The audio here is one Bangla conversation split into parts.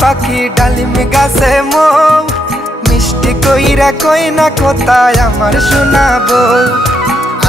পাখি ডালিম গাছে মৌ মিষ্টি কইরা কই না কোথায় আমার শোনাবো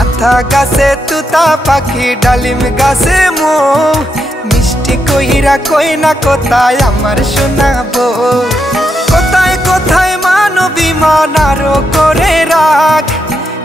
আথা গাছে তুতা পাখি ডালিম গাছে মৌ মিষ্টি কইরা কই না কোথায় আমার শোনাবো কোথায় কোথায় মানবী মান আরো করে রাখ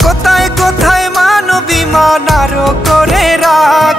কোথায় কোথায় মানবী মান আরো করে রাখ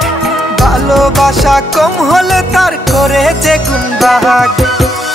ভালোবাসা কম হলে তার করে যে গুণবাগ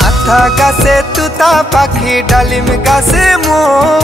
আথা গাছে তুতা পাখি ডালিম গাছে মৌ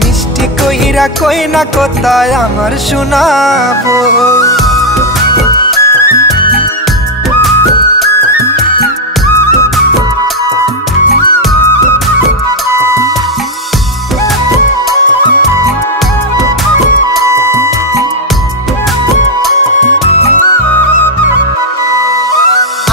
মিষ্টি কইরা কই না কোথায় আমার শোনাবো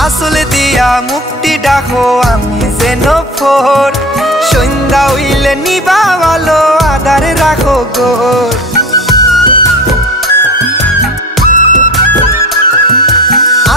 আসল দিয়া মুক্তি ডাকো আমি যেন ফোর সন্ধ্যা হইলে নিবা ভালো আধারে রাখো গোর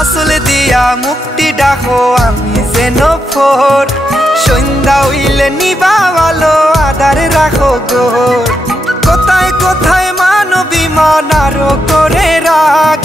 আসল দিয়া মুক্তি ডাকো আমি যেন ফোর সন্ধ্যা হইলে নিবা ভালো আধারে রাখো গোর কোথায় কোথায় মানবী মান আরো করে রাখ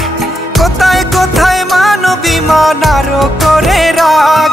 কোথায় কোথায় মানবী মান আরো করে রাখ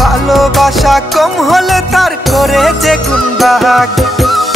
ভালোবাসা কম হলে তার করে যে গুণবাগ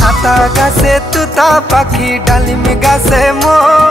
আতা গাছে তুতা পাখি ডালিম গাছে মৌ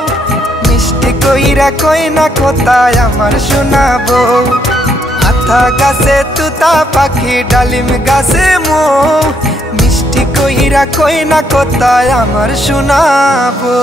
মিষ্টি কইরা কই না কোথায় আমার শোনাবো আতা গাছে তুতা পাখি ডালিম গাছে মৌ মিষ্টি কইরা কই না কোথায় আমার শোনাবো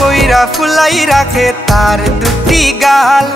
কইরা ফুলাই রাখে তার দুটি গাল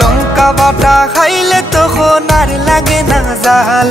লঙ্কা বাটা খাইলে তখন আর লাগে না জাল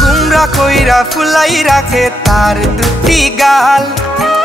গুমরা কইরা ফুলাই রাখে তার দুটি গাল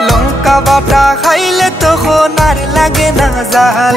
লঙ্কা বাটা খাইলে তখন আর লাগে না জাল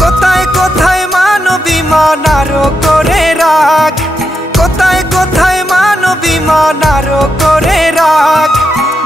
কোথায় কোথায় মানবী মান আরো করে রাখ কোথায় কোথায় মানবী মান আরো করে রাখ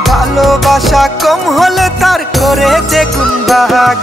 ভালোবাসা কম হলে তার করে যে গুণবাগ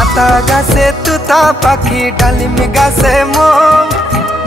আতা গাছে তুতা পাখি ডালিম গাছে মৌ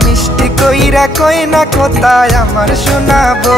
মিষ্টি কইরা কই না কোথায় আমার শোনাবো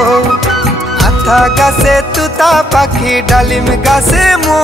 আতা গাছে তুতা পাখি ডালিম গাছে মৌ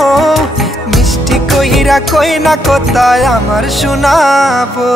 মিষ্টি কইরা কই না কোথায় আমার শোনাবো।